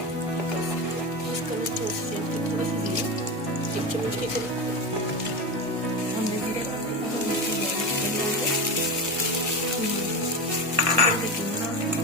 इस कलर को चेंज कर, थोड़ा सा जीरा 1 चम्मच के करीब हमने जीरा डाल दिया। अब हम इसमें चिकन डालेंगे,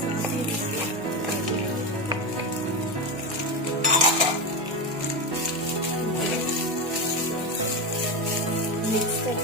साथ ही इसमें मिक्स कर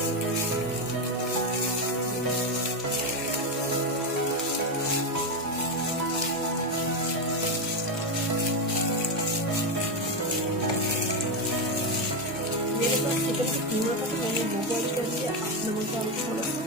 मेरे पास चिकन का कीमा था तो मैंने वो बॉईल कर लिया। आप नमक डाल के थोड़ा सा,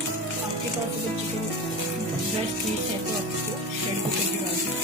आपके पास अगर चिकन ब्रेस्ट पीस है तो आप इसको श्रेड करके डाल दीजिए।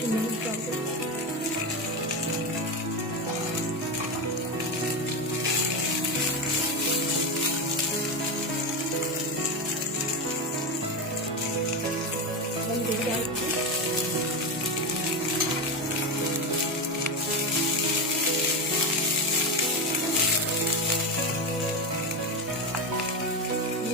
शिमला मिर्च डाल दीजिए।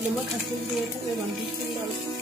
नमक हल्दी दिया था, मैं 1 टीस्पून डाल दूँ।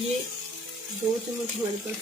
ये 2 चम्मच हमारे पास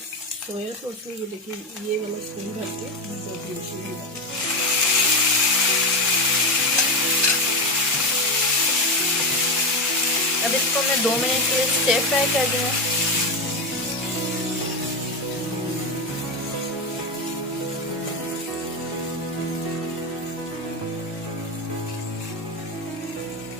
सोया सॉस है। ये देखिए, ये वाला स्पून भर के 2 चम्मच में डाल। अब इसको मैं 2 मिनट के लिए स्टिर फ्राई कर दूँगा।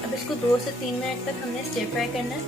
अब इसको 2 से 3 मिनट तक हमने स्टिर फ्राई करना है।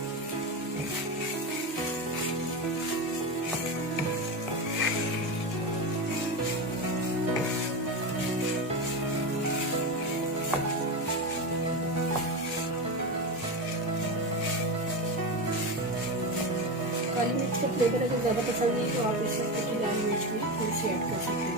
काली मिर्च का फ्लेवर अगर ज़्यादा पसंद नहीं तो आप इसमें कटी लाल मिर्च भी थोड़ी सी ऐड कर सकते हैं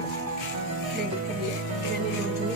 फ्लेवर के लिए। मैंने जो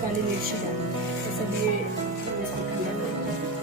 काली मिर्च डाली तो सब ये इसको ठंडा कर दिया।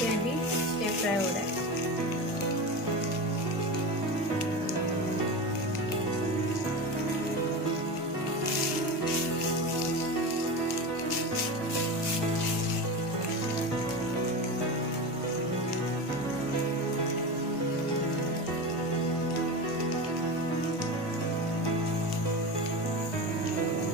ये भी स्टिर फ्राई हो रहा है।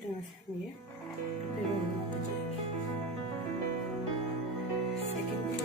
तरह से ये रोल हो जाएगी। सेकंड भी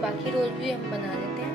बाकी रोल भी हम बना लेते हैं।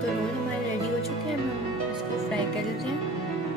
तो रोल हमारे रेडी हो चुके हैं, हम इसको फ्राई कर लेते हैं।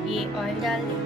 ये ऑयल डाल दें।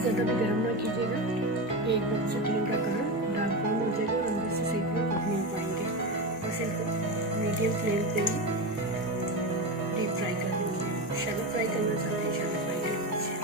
ज़्यादा भी गर्म ना कीजिएगा, एक बार से टीम का कलर डार्क ब्राउन हो जाएगा और अंदर से सेक में कुछ नहीं पाएंगे। बस इनको मीडियम फ्लेम पे डीप फ्राई कर लेंगे। शैलो फ्राई करना चाहते हैं शैलो फ्राई कर लीजिए,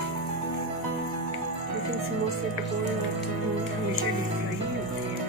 लेकिन समोसे पकौड़े और हमेशा डीप फ्राई ही होते हैं।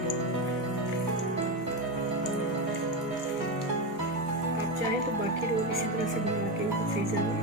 आप चाहें तो बाकी रोल इसी तरह से बना के इनको फ्रीजर में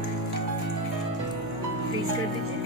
फ्रीज कर दीजिए।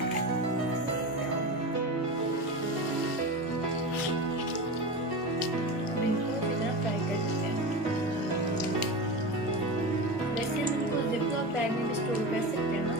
बैग में भी स्टोर कर सकते हैं ना।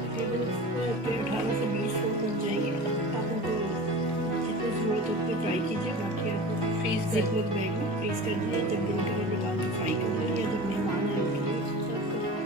तकरीबन 18 से 20 फुट बन जाएंगे। आप उनको जितनी ज़रूरत हो उतनी फ्राई कीजिए, बाकी आप फ्रीज जिपलॉक बैग में फ्रीज कर दीजिए। जब दिन कलर निकाल के फ्राई कर लीजिए, या जब मेहमान आए उनके लिए सर्व कर दीजिए।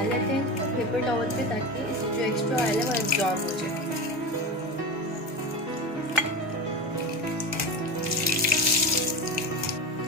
डाल लेते हैं पेपर टॉवल पे, ताकि इससे जो एक्स्ट्रा ऑयल है वो एब्जॉर्ब हो जाए।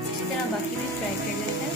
इसी तरह बाकी भी फ्राई कर लेते हैं।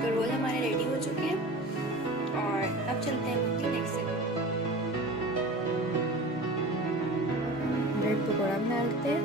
तो रोल हमारे रेडी हो चुके हैं और अब चलते हैं नेक्स्ट स्टेप। ब्रेड पकौड़ा बना लेते हैं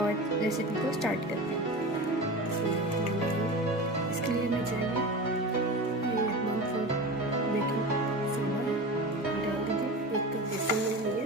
और रेसिपी को स्टार्ट करते हैं। इसके लिए हमें चाहिए ये 1 4 बेकिंग सोडा डाल दीजिए, 1 कप बेसन ले लिए,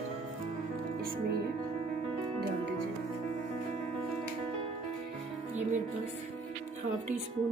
इसमें ये डाल दीजिए। ये मेरे पास 1/2 टीस्पून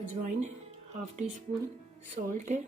अजवाइन है, 1/2 टीस्पून सॉल्ट है,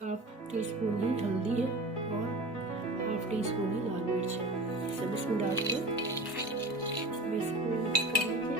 1/2 टीस्पून ही हल्दी है और 1/2 टीस्पून ही लाल मिर्च है। सब इसमें डाल के इसमें मिक्स करेंगे।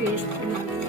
पेस्ट बना लेंगे।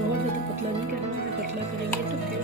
बहुत ज़्यादा पतला नहीं करना है, पतला करेंगे तो फिर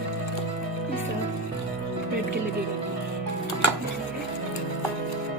ऐसा ब्रेड के लगेगा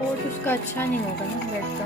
और उसका अच्छा नहीं होगा ना ब्रेड का।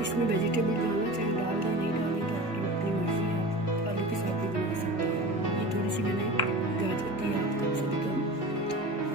इसमें वेजिटेबल डालना चाहे डाल दो, नहीं डालनी तो आपकी अपनी मर्जी है, आलू के साथ भी बना सकते हैं। ये थोड़ी सी मैंने गाजर की है कम से कम,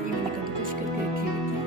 ये मैंने कद्दूकस करके रखी हुई थी।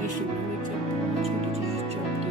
ये शिमला मिर्च है छोटी चीज़ चॉप की,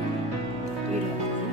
ये डाल दीजिए।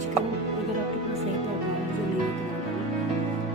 चिकन अगर आपके पास है तो आप डाल दीजिए, नहीं है तो ना डालें।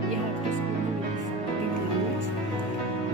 ये 1/2 टीस्पून है मेरे पास लाल मिर्च,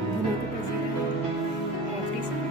धनिया का जीरा है 1/2 टीस्पून,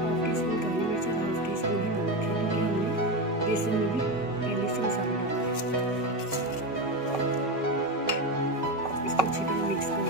1/2 टीस्पून काली मिर्च है, 1/2 टीस्पून ही नमक है, क्योंकि हमने बेसन में भी पहले से मसाला डाला है। इसको अच्छी तरह मिक्स करें।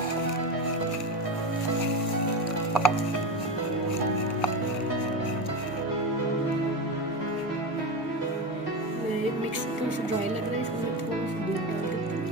मिक्स थोड़ा सा ड्राई लग रहा है, इसमें मैं थोड़ा सा दूध डाल देती हूँ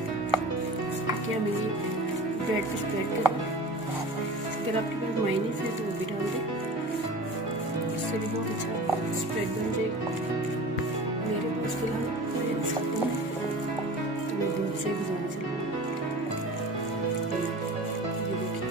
ताकि हम ये ब्रेड पे स्प्रेड करें। अगर आपके पास मायोनीज है तो वो भी डाल दें, इससे भी बहुत अच्छा स्प्रेड बन जाएगा। मेरे पास फिलहाल मायोनीज खत्म है तो मैं दूध से गुजारा चलूँगी। ये देखिए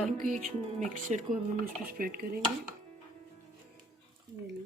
आलू के एक मिक्सचर को अब हम इस पर स्प्रेड करेंगे। ये लो।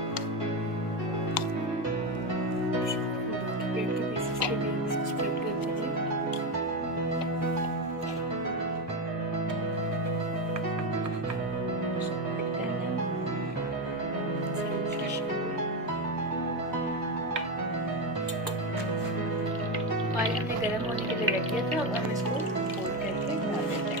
ऑयल हमने गर्म होने के लिए रख दिया था, अब हम इसको फोल्ड करके डाल देते हैं।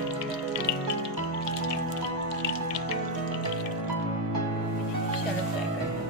शैलो फ्राई करते हैं।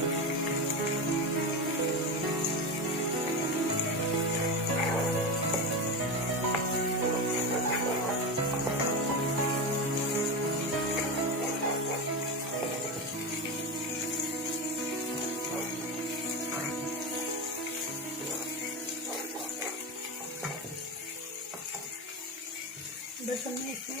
बस हमने इसमें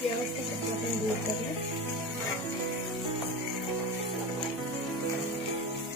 प्याज का कच्चापन दूर कर लिया,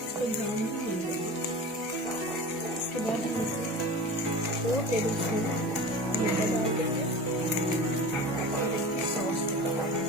इसको ब्राउन नहीं होने देंगे। उसके बाद हम इसमें 4 टेबल स्पून मैदा डाल देंगे और इसकी सॉस डालेंगे।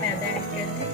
मैदा ऐड कर दें।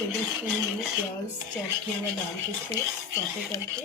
टेबल स्पून मैंने प्याज चॉप किया हुआ डाल के इसको सौटे करके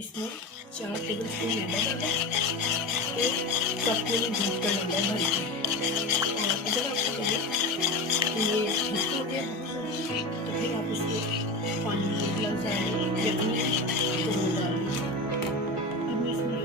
इसमें 4 टेबल स्पून मैदा डाला, 1 कप में दूध का डब्बा भर के। और अगर आपको लगे कि ये ठीक हो गया तो फिर आप इसमें पानी का गिलास डालें या तो वो डाल दीजिए। अब मैं इसमें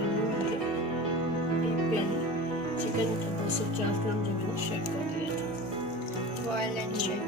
एक पैन चिकन का 250 ग्राम जो मैंने शेक कर दिया था, बॉयल एंड शेक।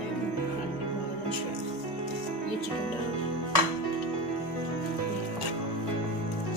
ये चिकन डाल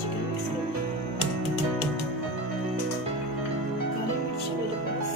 चिकन मिक्स कर, काली मिर्च मेरे पास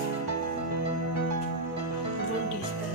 1 टीस्पून,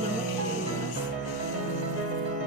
नमक मेरे पास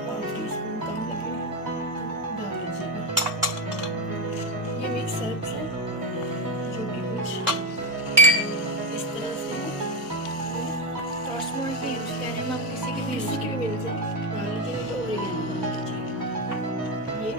1/2 टीस्पून कम लगे डाल लीजिएगा। ये मिक्स सर्फ है जो कि कुछ इस तरह से टॉसमोल्ड भी यूज़ करें हम, किसी की भी किसी की भी मिल जाए डाल लीजिए तो ओरिगेनो डाल दीजिए। ये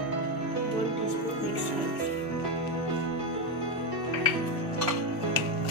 1 टीस्पून मिक्स सर्फ।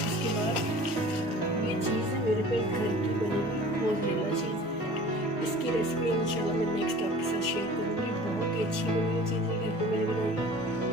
उसके बाद ये चीज़ है मेरे पे घर की बनी हुई मोज़रेला चीज़ है। इसकी रेसिपी इंशाल्लाह मैं नेक्स्ट आपके साथ शेयर करूँगी। बहुत ही अच्छी बनी हुई चीज़ है घर पे मैंने बनाई।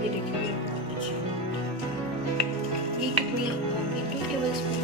ये देखिए बहुत अच्छी ये कितनी होगी? 2 टेबल स्पून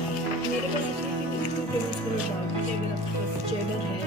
मेरे पास इसमें 2 टेबल स्पून डाल दीजिए। अगर आपके पास चेडर है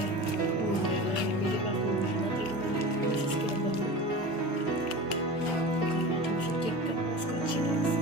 मोज़रेला है, मेरे पास मोज़रेला है तो मैं इसके अंदर चेक करना उसको अच्छी तरह से।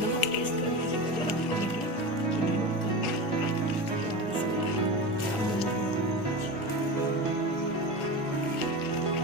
नमक टेस्ट कर लीजिए अगर आपको लगे कि नमक कम है।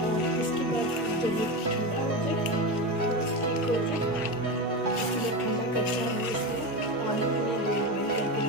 और इसके बाद जब ये ठंडा हो जाए ठीक हो जाए, इसके बाद ठंडा करके हम इसमें आलू मैंने बॉयल करके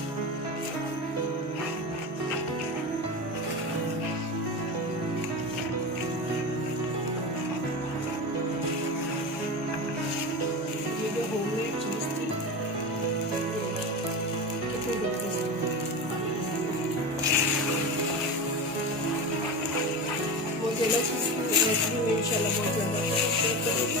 चम्मच रेसिपी में इंशाल्लाह बहुत ज़्यादा शेयर करूँगी।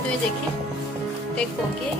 तो ये देखिए टेक हो गया।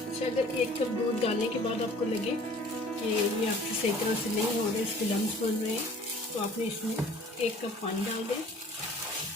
अच्छा, अगर 1 कप दूध डालने के बाद आपको लगे कि ये आपकी सही तरह से नहीं हो रहे, इसके लम्स बन रहे हैं, तो आपने इसमें 1 कप पानी डाल दें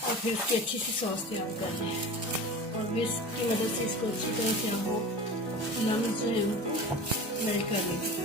और फिर उसकी अच्छी सी सॉस तैयार कर लें और विस्क की मदद से इसको अच्छी तरह से आप वो लम्स जो है उनको मेल्ट कर लीजिए।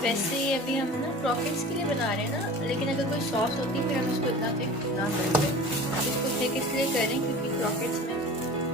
वैसे ये अभी हम ना क्रॉकेट्स के लिए बना रहे हैं ना, लेकिन अगर कोई सॉस होती फिर हम इसको इतना थिक ना करते। अब इसको थिक इसलिए करें क्योंकि क्रॉकेट्स में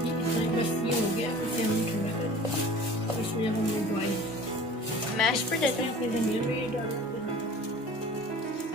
ये इतना बस ये हो गया, इसे हम ठंडा कर दें। इसमें अब हमने बॉइल मैश पोटैटो, अपने धनिया भी डाल दें।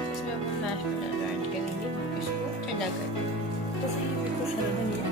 इसमें अब हम मैश पोटैटो ऐड करेंगे, इसको ठंडा कर देंगे। तो सही बिल्कुल सारा धनिया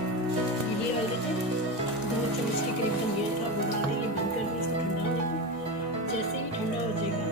ये डाल दीजिए। 2 चम्मच के करीब धनिया था वो डाल देंगे, बंद कर दें, इसको ठंडा होने दें। जैसे ही ठंडा हो जाएगा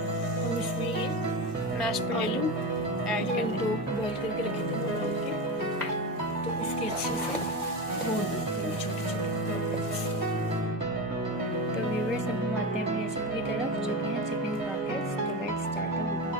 हम इसमें ये मैश पोटैटो ऐड कर देंगे। 2 बॉइल करके रखे थे वो डाल के, तो इसके अच्छे से तोड़ देंगे छोटे-छोटे। तो व्यूअर्स अब हम आते हैं अपनी रेसिपी की तरफ जो कि है चिकन क्रॉकेट्स। तो लेट्स स्टार्ट द वीडियो।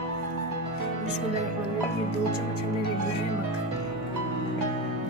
बिस्मिल्लाहिर्रहमानिर्रहीम। ये 2 चम्मच हमने ले लिया है मक्खन।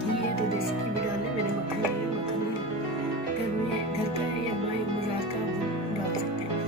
घी है तो देसी घी भी डालें, मैंने मक्खन लिया। मक्खन घर में घर का है या बाजार का वो डाल सकते हैं।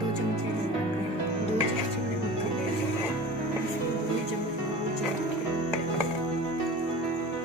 2 चम्मच ये डाल के 2 चम्मच हमने मक्खन लिया, इसमें 2 चम्मच नमक डाल के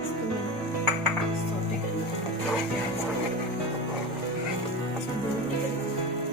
इसको सौटे करना है। प्याज इसमें भून के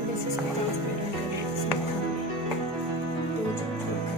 बस इसको ट्रांसपेरेंट कर लें। इसमें हमने 2 चम्मच मक्खन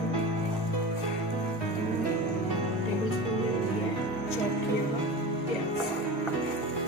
टेबल स्पून में लिया है चॉप किया हुआ प्याज।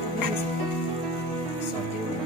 अब इसको सौटे में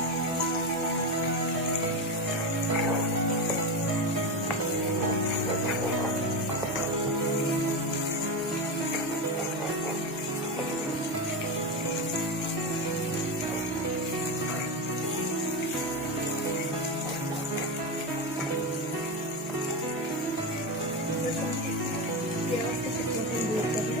प्याज के टुकड़ों को दूर कर लें।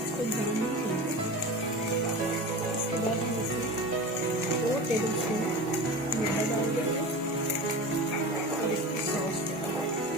इसको ब्राउन कर लें। उसके बाद हम इसमें 2 टेबल स्पून मैदा डाल देंगे और इसकी सॉस डाल देंगे।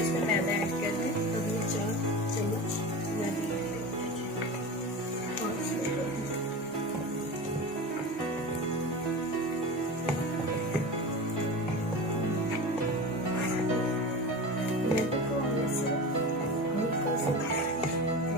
इसमें मैदा ऐड कर दें। अब ये 4 चम्मच मैदा ऐड कर दीजिए और इसमें मैदे को हमेशा हल्का सा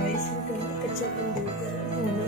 राइस में करना, कच्चापन दूर करना, भूनना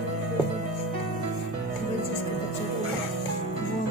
बस इसका कच्चापन भून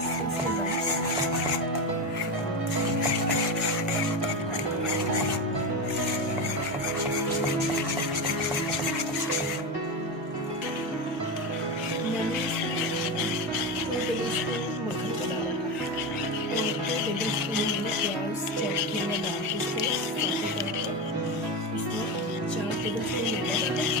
टेबल स्पून मैदा डालें,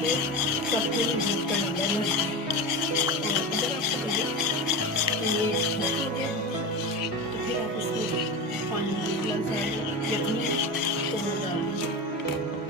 फिर कप में भी दूध का डाला है। और अगर आपको लगे तो ये ठीक हो गया तो फिर आप इसमें पानी 1 गिलास डाल दें, यखनी तो वो डाल दीजिए।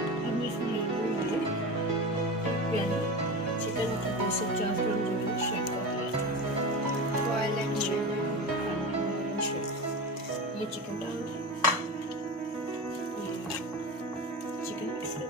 अब मैं इसमें ले लूँगी प्याज, चिकन 250 ग्राम जो मैंने शेक कर दिया था, बॉयल एंड शेक। ये चिकन डाल दें, चिकन मिक्स कर।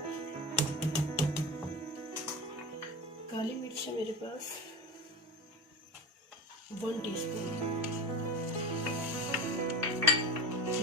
काली मिर्च है मेरे पास 1 टीस्पून,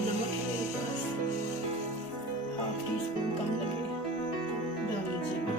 नमक है मेरे पास 1/2 टीस्पून, कम लगे डाल लीजिएगा।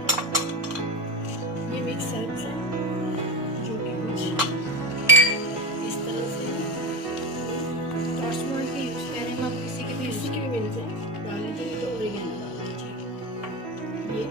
ये मिक्स हर्ब्स हैं जो कि कुछ इस तरह से कॉस्मोल के यूज़ करें हम, आप किसी के भी यूज़ के भी मिलते हैं, डाल लीजिए तो ओरिगेनो डाल लीजिए। ये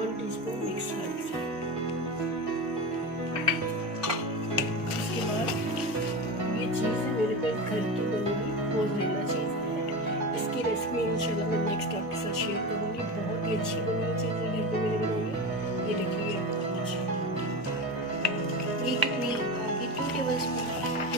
1 टीस्पून मिक्स हर्ब्स है। इसके बाद ये चीज़ है मेरे पास घर की बनी हुई मोज़रेला चीज़ है। इसकी रेसिपी इंशाल्लाह मैं नेक्स्ट आपके साथ शेयर करूँगी। बहुत ही अच्छी बनी हुई चीज़ है, घर पे मैंने बनाई है। ये देखिए आपको अच्छा, ये कितनी होगी? 2 टेबल स्पून।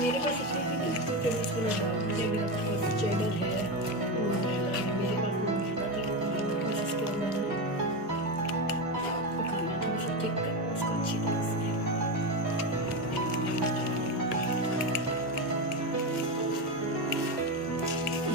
मेरे पास इतने 2 टेबल स्पून डाल दीजिए। अगर आपके पास चेडर है, मोज़रेला है, मेरे पास मोज़रेला नहीं है, इसके अंदर पकाना थोड़ा सा थिक करना उसको अच्छी तरह से।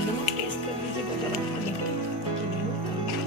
नमक टेस्ट कर लीजिए, अगर आपको लगे तो नमक कम है।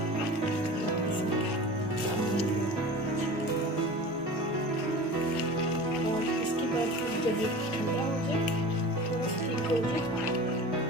और इसके बाद जब ये ठंडा हो जाए, थोड़ा सा ठीक हो जाए,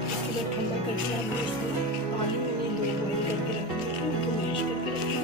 इसके बाद ठंडा करके आप इसमें आलू मैंने 2 बॉयल करके रखे थे, उनको मैश करके रखे,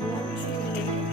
वो हम इसमें डालेंगे।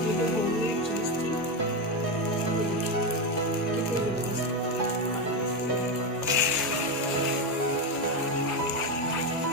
ये तो होममेड चीज़ थी, कितनी ज़बरदस्त।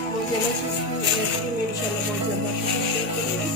वो ज़्यादा चीज़ की रेसिपी में इंशाल्लाह बहुत ज़्यादा आपके साथ शेयर करूँगी।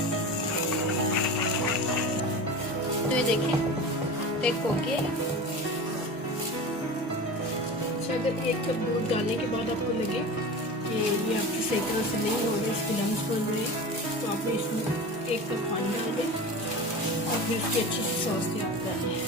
तो ये देखिए थिक हो गया। अच्छा, अगर 1 कप दूध डालने के बाद आपको लगे कि ये आपकी सही तरह से नहीं हो रही, इसके लम्स बन रहे हैं, तो आपने इसमें 1 कप पानी डाल दें और फिर उसकी अच्छी सी सॉस तैयार कर लें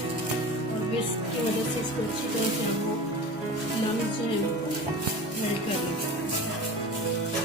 और विस्क की मदद से इसको अच्छी तरह से वो लम्स जो है वो मेल्ट कर लें।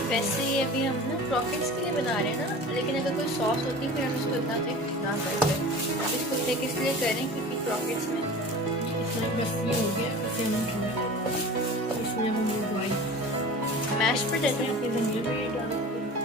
वैसे ये अभी हम ना क्रॉकेट्स के लिए बना रहे हैं ना, लेकिन अगर कोई सॉस होती फिर हम इसको इतना थिक ना करते। अब इसको थिक इसलिए करें क्योंकि क्रॉकेट्स में इसमें बस ये हो गया, इसे हम ठंडा इसमें हम बॉइल मैश पोटैटो, धनिया भी डाल देंगे।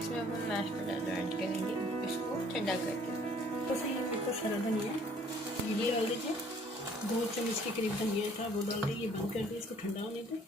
इसमें हम मैश पोटैटो ऐड करेंगे इसको ठंडा करके। तो सही है, मेरे पास हरा धनिया है, ये डाल दीजिए। 2 चम्मच के करीब धनिया था वो डाल दिए। ये बंद कर दिए, इसको ठंडा होने दें।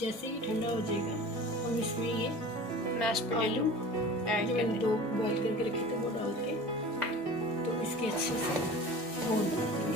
जैसे ही ठंडा हो जाएगा हम इसमें ये मैश पोटैटो आलू ऐड जो कर मैंने दें। 2 बॉयल करके रखे थे वो डाल के तो इसके अच्छे से होल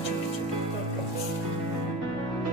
छोटे छोटे पॉपकॉर्न्स।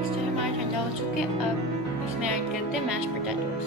इस टाइम हमारे ठंडा हो चुके, अब इसमें ऐड करते हैं मैश पोटैटोज।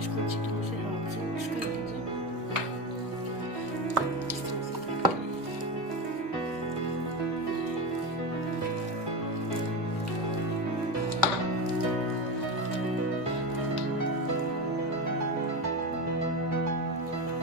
इसको अच्छी तरह से हाथ से मिक्स कर दीजिए। इस तरह से करके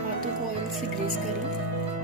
हाथों को ऑयल से ग्रीस कर लें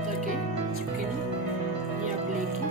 ताकि चिपके ना। ये आप लेके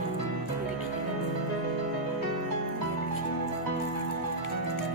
देखिए,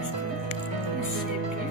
इसको इस शेप के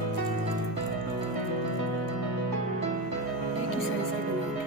एक ही साइज के बना के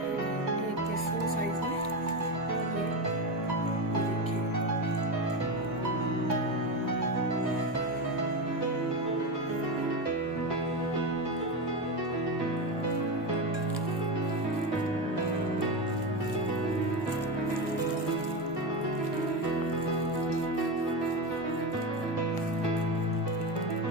एक जैसे साइज में ये देखिए।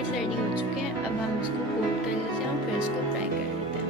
मिर्च रेडी हो चुके हैं। अब हम इसको कोट कर लेते हैं और फिर इसको फ्राई कर लेते हैं।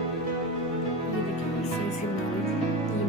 ये देखिए इसे ये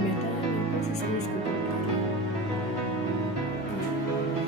मैदा है मेरे पास, इसमें इसको कोट कर लिया।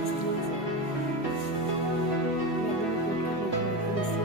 इस तरह से मैदे में कोट करने के बाद फिर इसे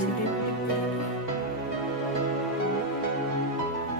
अंडे में डिप करेंगे।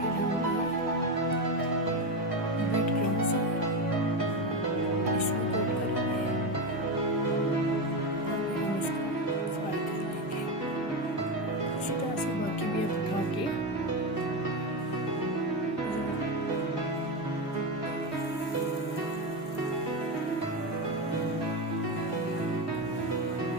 फिर हम ब्रेड क्रम्स इसमें कोट करेंगे और फिर हम इसको फ्राई कर लेंगे। इसी तरह से बाकी भी आप उठा के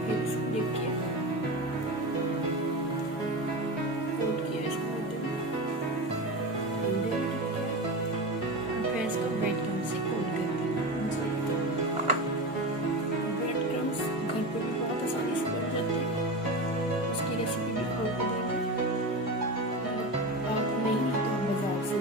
फिर इसको डिप किया, कोट किया इसको मैदे में, अंडे में डिप किया और फिर इसको ब्रेड क्रम्स से कोट कर दें। ब्रेड क्रम्स घर पे भी बहुत आसानी से बन जाते हैं, उसकी रेसिपी भी आपको देंगे। आप नहीं तो आप बाजार से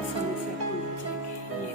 आसानी से आपको मिल जाएंगे। ये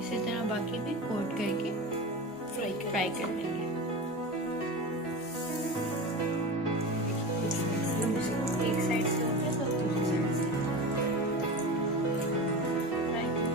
इसी तरह बाकी भी कोट करके फ्राई कर लेंगे। एक साइड से हो गया तो दूसरी साइड से फ्राई कर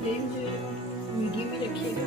फ्लेम जो है मीडियम ही रखिएगा।